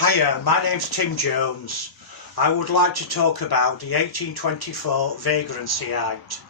Hiya, my name's Tim Jones. I would like to talk about the 1824 Vagrancy Act.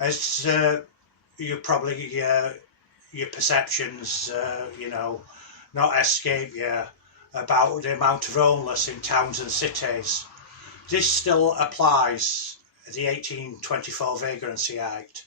As you probably, your perceptions, not escape you about the amount of homeless in towns and cities. This still applies, the 1824 Vagrancy Act.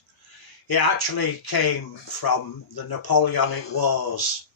It actually came from the Napoleonic Wars.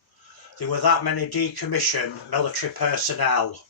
There were that many decommissioned military personnel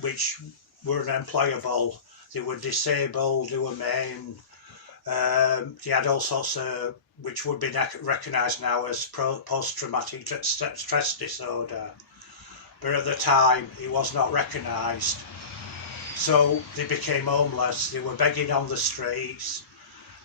which were unemployable. They were disabled, they were maimed, they had all sorts of, which would be recognised now as post-traumatic stress disorder. But at the time it was not recognised. So they became homeless, they were begging on the streets.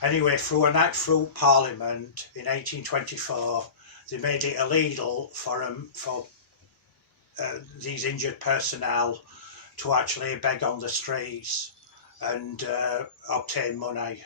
Anyway, through an act through Parliament in 1824, they made it illegal for these injured personnel to actually beg on the streets and obtain money.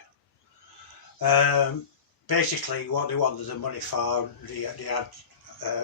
Basically, what they wanted the money for, they had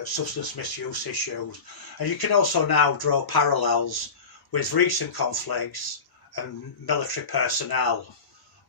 substance misuse issues. And you can also now draw parallels with recent conflicts and military personnel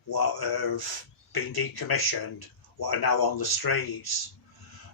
what have been decommissioned, what are now on the streets.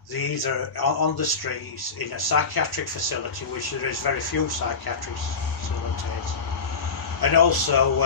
They're either on the streets in a psychiatric facility, which there is very few psychiatric facilities, and also,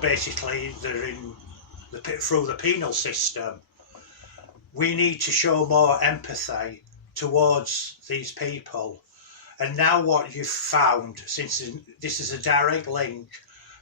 basically they're in through the penal system. We need to show more empathy towards these people. And now what you've found, since this is a direct link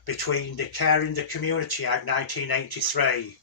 between the Care in the Community Act 1983,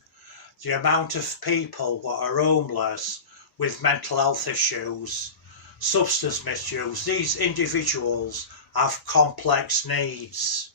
the amount of people that are homeless with mental health issues, substance misuse, these individuals have complex needs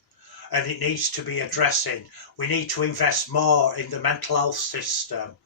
and it needs to be addressing. We need to invest more in the mental health system.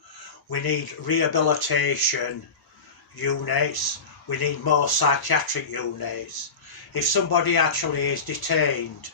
We need rehabilitation units. We need more psychiatric units. If somebody actually is detained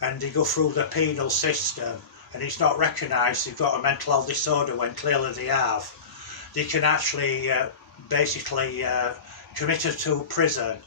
and they go through the penal system and it's not recognised they've got a mental health disorder when clearly they have, they can actually committed to prison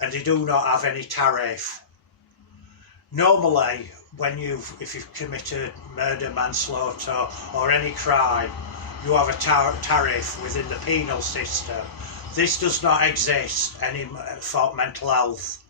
and they do not have any tariff. Normally, if you've committed murder, manslaughter or any crime, you have a tariff within the penal system. This does not exist for mental health,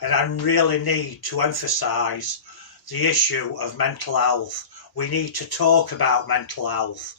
and I really need to emphasise the issue of mental health. We need to talk about mental health.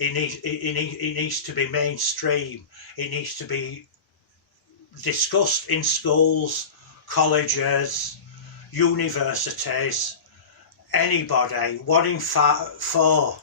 It needs to be mainstream. It needs to be discussed in schools, colleges, universities. Anybody, 1 in 4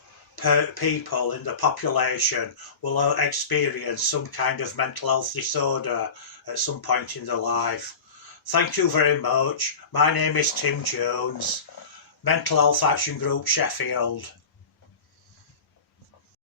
people in the population will experience some kind of mental health disorder at some point in their life. Thank you very much. My name is Tim Jones, Mental Health Action Group, Sheffield.